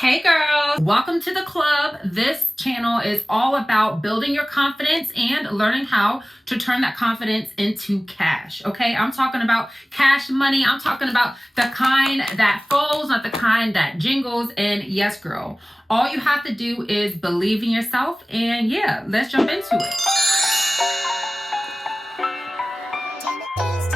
Hey girls, welcome to the club. This channel is all about building your confidence and learning how to turn that confidence into cash. Okay, I'm talking about cash money. I'm talking about the kind that folds, not the kind that jingles. And yes, girl, all you have to do is believe in yourself. And yeah, let's jump into it.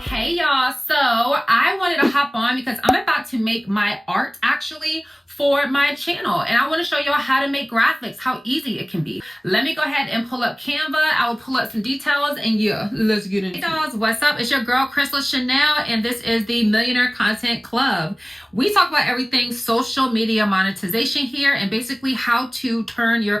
Hey y'all, so I wanted to hop on because I'm about to make my art actually for my channel, and I want to show y'all how to make graphics, how easy it can be. Let me go ahead and pull up Canva. I will pull up some details, and yeah, let's get into it. Hey guys, what's up? It's your girl Crystal Chanel, and this is the Millionaire Content Club. We talk about everything social media monetization here, and basically how to turn your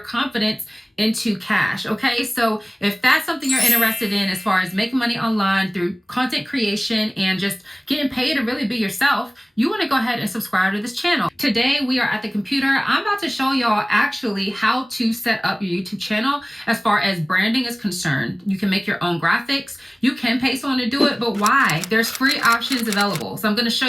confidence into cash. Okay, so if that's something you're interested in as far as making money online through content creation and just getting paid to really be yourself, you want to go ahead and subscribe to this channel. Today we are at the computer. I'm about to show y'all actually how to set up your YouTube channel as far as branding is concerned. You can make your own graphics. You can pay someone to do it, but why? There's free options available. So I'm going to show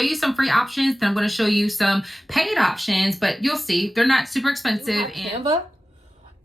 you some free options, then I'm going to show you some paid options, but you'll see they're not super expensive. Canva.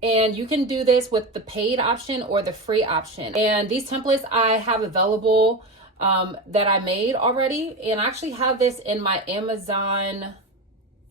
And you can do this with the paid option or the free option. And these templates I have available that I made already. And I actually have this in my Amazon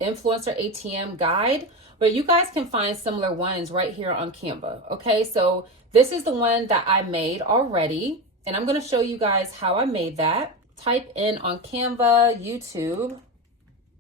Influencer ATM guide. But you guys can find similar ones right here on Canva. Okay, so this is the one that I made already. And I'm going to show you guys how I made that. Type in on Canva, YouTube.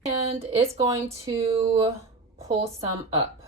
And it's going to pull some up.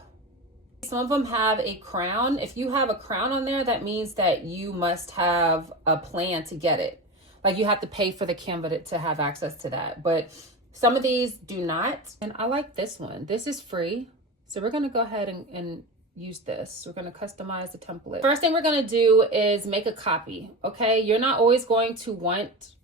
Some of them have a crown. If you have a crown on there, that means that you must have a plan to get it. Like you have to pay for the Canva to have access to that. But some of these do not. And I like this one. This is free. So we're going to go ahead and use this. We're going to customize the template. First thing we're going to do is make a copy. Okay. You're not always going to want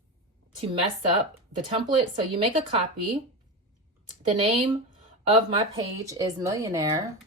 to mess up the template. So you make a copy. The name of my page is Millionaire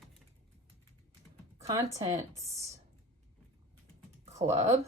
Content Club.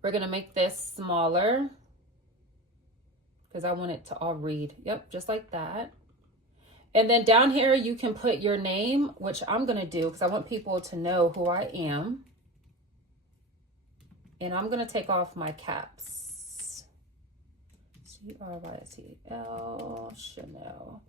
We're going to make this smaller because I want it to all read. Yep, just like that. And then down here you can put your name, which I'm going to do because I want people to know who I am. And I'm going to take off my caps. C-R-Y-T-L Chanel.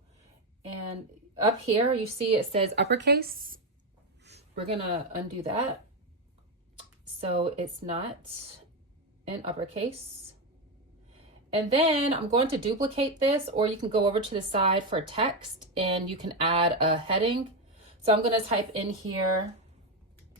And up here you see it says uppercase. We're gonna undo that so it's not in uppercase. And then I'm going to duplicate this, or you can go over to the side for text and you can add a heading. So I'm going to type in here,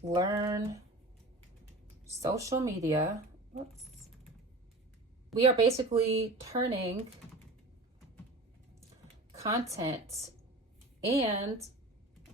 learn social media. Oops. We are basically turning content and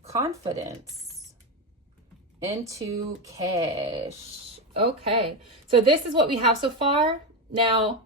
confidence into cash. Okay, so this is what we have so far. Now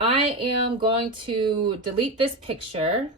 I am going to delete this picture,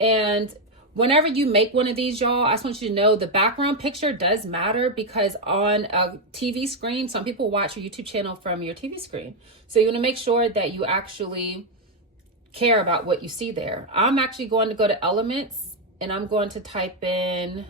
and whenever you make one of these, y'all, I just want you to know the background picture does matter, because on a TV screen, some people watch your YouTube channel from your TV screen, so you want to make sure that you actually care about what you see there. I'm actually going to go to elements and I'm going to type in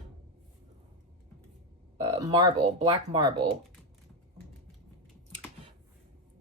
marble, black marble.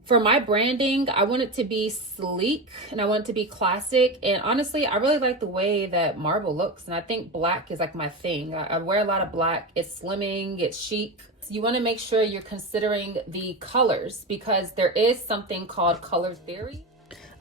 For my branding, I want it to be sleek and I want it to be classic. And honestly, I really like the way that marble looks. And I think black is like my thing. I wear a lot of black. It's slimming, it's chic. You want to make sure you're considering the colors, because there is something called color theory.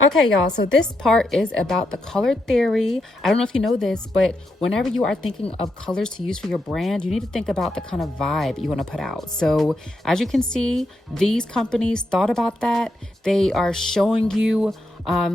Okay, y'all, so this part is about the color theory. I don't know if you know this, but whenever you are thinking of colors to use for your brand, you need to think about the kind of vibe you want to put out. So as you can see, these companies thought about that. They are showing you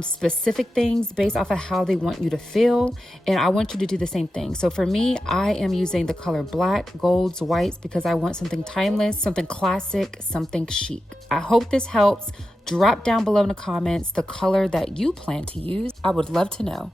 specific things based off of how they want you to feel. And I want you to do the same thing. So for me, I am using the color black, golds, whites, because I want something timeless, something classic, something chic. I hope this helps. Drop down below in the comments the color that you plan to use. I would love to know.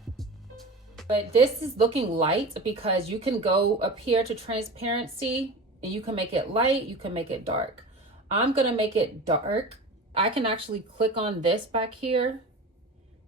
But this is looking light because you can go up here to transparency and you can make it light, you can make it dark. I'm gonna make it dark. I can actually click on this back here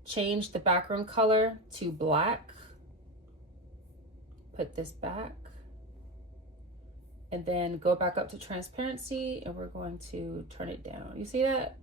change the background color to black. Put this back. And then go back up to transparency, and we're going to turn it down. You see that?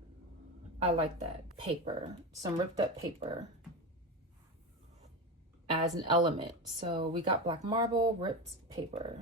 I like that. Paper, some ripped up paper as an element. So we got black marble, ripped paper.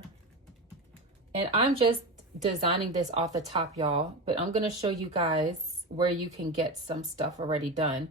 And I'm just designing this off the top, y'all, but I'm gonna show you guys where you can get some stuff already done.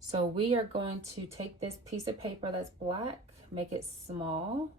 So we are going to take this piece of paper that's black, make it small,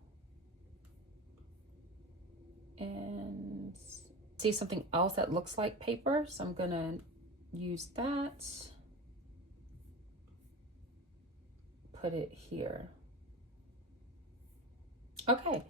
and see something else that looks like paper. So I'm gonna use that, put it here. Okay,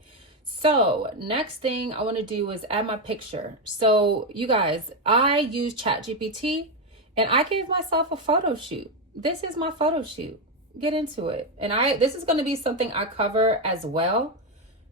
so next thing I want to do is add my picture. So you guys, I use ChatGPT and I gave myself a photo shoot. This is my photo shoot. Get into it. And this is going to be something I cover as well.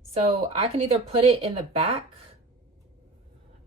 So I can either put it in the back.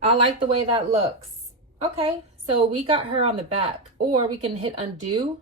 I like the way that looks. Okay, so we got her on the back, or we can hit undo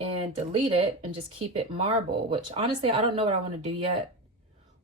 and delete it and just keep it marble, which honestly, I don't know what I want to do yet,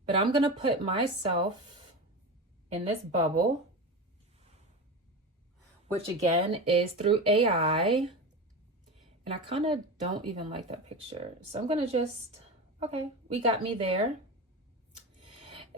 but I'm going to put myself in this bubble, which again is through AI. And I kind of don't even like that picture. So I'm going to just, okay, we got me there.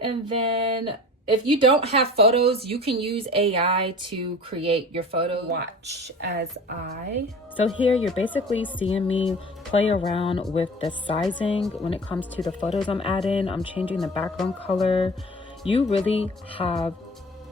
And then if you don't have photos, you can use AI to create your photo. Watch as So here you're basically seeing me play around with the sizing when it comes to the photos I'm adding. I'm changing the background color. You really have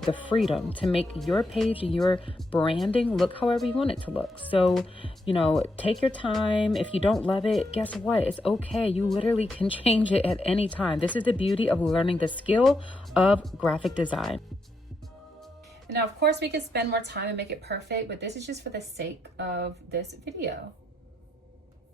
the freedom to make your page, your branding look however you want it to look. So, you know, take your time. If you don't love it, guess what? It's okay. You literally can change it at any time. This is the beauty of learning the skill of graphic design. Now, of course, we can spend more time and make it perfect, but this is just for the sake of this video.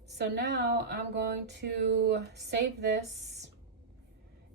So now I'm going to save this,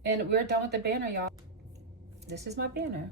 and we're done with the banner, y'all. This is my banner.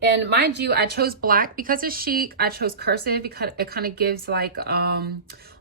And mind you, I chose black because it's chic. I chose cursive because it kind of gives like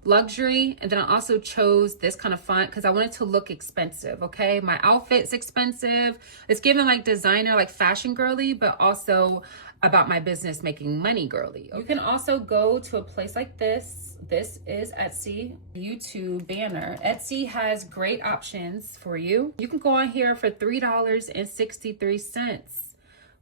luxury. And then I also chose this kind of font because I want it to look expensive, okay? My outfit's expensive. It's giving like designer, like fashion girly, but also about my business making money girly. Okay? You can also go to a place like this. This is Etsy, YouTube banner. Etsy has great options for you. You can go on here for $3.63.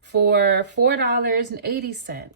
For $4.80.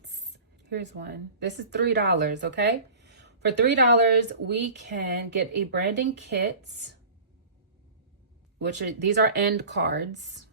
Here's one. This is $3, okay? For $3, we can get a branding kit, these are end cards.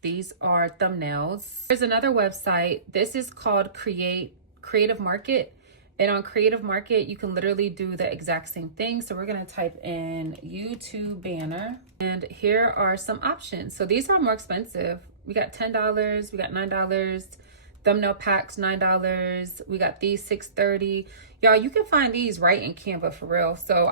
These are thumbnails. There's another website. This is called Creative Market. And on Creative Market, you can literally do the exact same thing. So we're gonna type in YouTube banner. And here are some options. So these are more expensive. We got $10, we got $9, thumbnail packs, $9. We got these $6.30. Y'all, you can find these right in Canva for real. So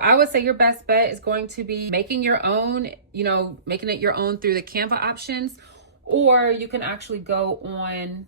I would say your best bet is going to be making your own, you know, making it your own through the Canva options, or you can actually go on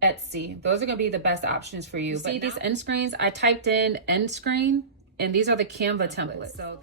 Etsy. Those are gonna be the best options for you. See these end screens? I typed in end screen, and these are the Canva templates. So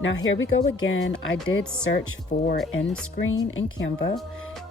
now here we go again. I did search for end screen in Canva.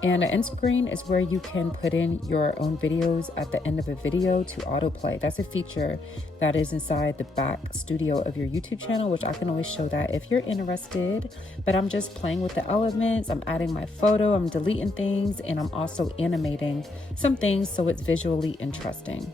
And an end screen is where you can put in your own videos at the end of a video to autoplay. That's a feature that is inside the back studio of your YouTube channel, which I can always show that if you're interested. But I'm just playing with the elements. I'm adding my photo, I'm deleting things, and I'm also animating some things so it's visually interesting.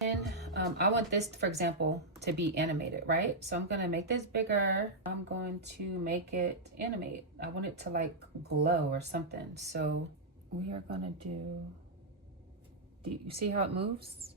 And I want this, for example, to be animated, right? So I'm gonna make this bigger. I'm going to make it animate. I want it to like glow or something. So we are gonna do you see how it moves?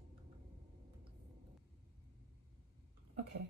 Okay,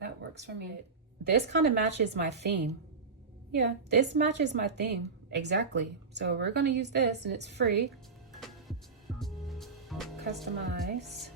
that works for me. This kind of matches my theme. Yeah, this matches my theme, exactly. So we're gonna use this, and it's free. Customize.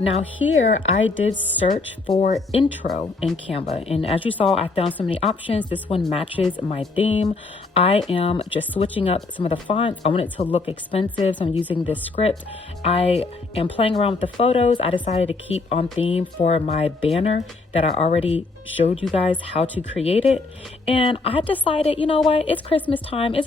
Now here I did search for intro in Canva, and as you saw, I found so many options. This one matches my theme. I am just switching up some of the fonts. I want it to look expensive, so I'm using this script. I am playing around with the photos. I decided to keep on theme for my banner that I already showed you guys how to create it. And I decided, you know what, it's Christmas time, it's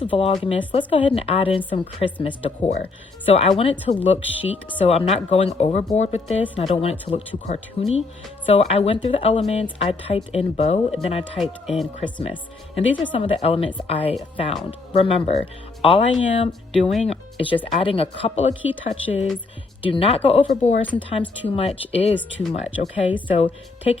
Vlogmas. Let's go ahead and add in some Christmas decor. So I want it to look chic, so I'm not going overboard with this, and I don't want it to look too cartoony. So I went through the elements, I typed in bow, and then I typed in Christmas. And these are some of the elements I found. Remember, all I am doing is just adding a couple of key touches. Do not go overboard. Sometimes too much is too much, okay? So take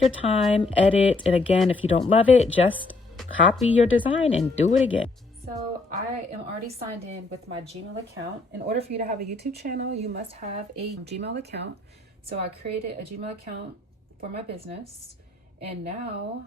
your time, edit, and again, if you don't love it, just copy your design and do it again. So I am already signed in with my Gmail account. In order for you to have a YouTube channel, you must have a Gmail account. So I created a Gmail account for my business, and now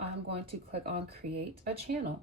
I'm going to click on create a channel.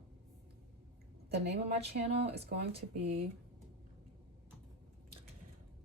The name of my channel is going to be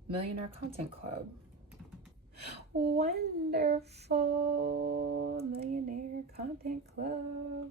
Millionaire Content Club. Wonderful. Millionaire Content Club.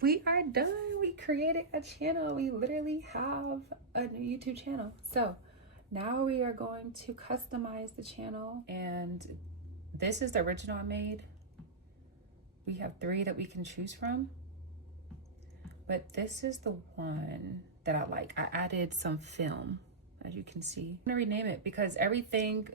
We are done. We created a channel. We literally have a new YouTube channel. So now we are going to customize the channel, and this is the original I made. We have 3 that we can choose from, but this is the one that I like. I added some film, as you can see. I'm gonna rename it because everything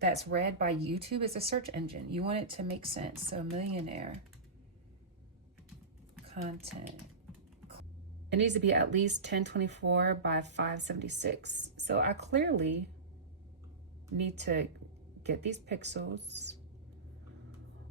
that's read by YouTube is a search engine. You want it to make sense. So Millionaire Content. It needs to be at least 1024 by 576. So I clearly need to get these pixels.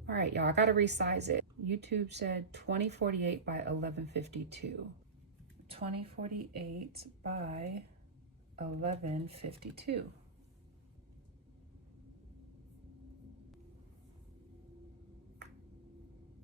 All right, y'all, I gotta resize it. YouTube said 2048 by 1152. 2048 by 1152.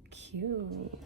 Cute.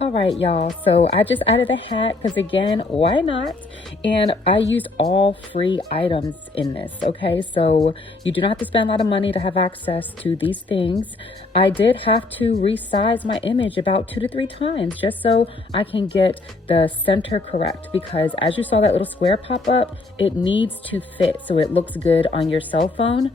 All right, y'all, so I just added a hat because, again, why not? And I used all free items in this, okay? So you do not have to spend a lot of money to have access to these things. I did have to resize my image about 2 to 3 times just so I can get the center correct, because as you saw that little square pop up, it needs to fit so it looks good on your cell phone.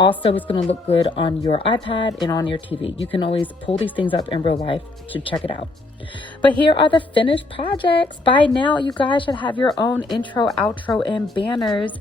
Also, it's going to look good on your iPad and on your TV. You can always pull these things up in real life to check it out. But here are the finished projects. By now, you guys should have your own intro, outro, and banners.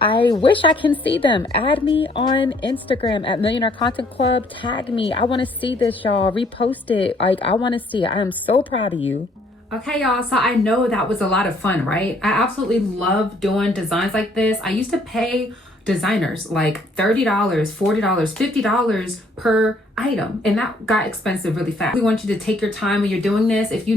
I wish I can see them. Add me on Instagram at Millionaire Content Club. Tag me. I want to see this, y'all. Repost it. Like, I want to see it. I am so proud of you. Okay, y'all, so I know that was a lot of fun, right? I absolutely love doing designs like this. I used to pay designers like $30, $40, $50 per item, and that got expensive really fast. We want you to take your time when you're doing this. If you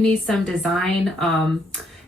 need some design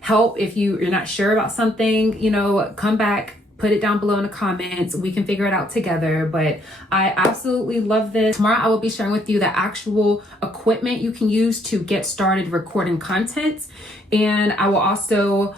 help, if you're not sure about something, you know, come back, put it down below in the comments. We can figure it out together. But I absolutely love this. Tomorrow I will be sharing with you the actual equipment you can use to get started recording content, and I will also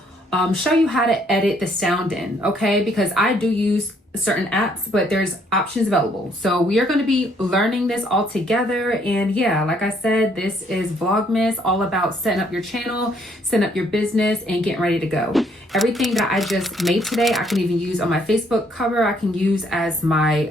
show you how to edit the sound in, okay? Because I do use certain apps, but there's options available. So we are going to be learning this all together. And yeah, like I said, this is Vlogmas, all about setting up your channel, setting up your business, and getting ready to go. Everything that I just made today, I can even use on my Facebook cover. I can use as my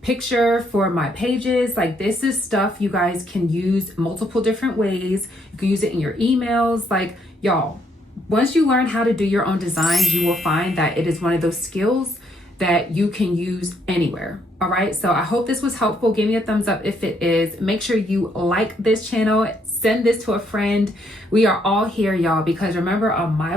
picture for my pages. Like, this is stuff you guys can use multiple different ways. You can use it in your emails. Like, y'all, once you learn how to do your own designs, you will find that it is one of those skills that you can use anywhere. All right, so I hope this was helpful. Give me a thumbs up if it is. Make sure you like this channel, send this to a friend. We are all here, y'all, because remember, on my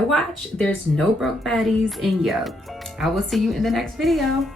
watch, there's no broke baddies, and yo, I will see you in the next video.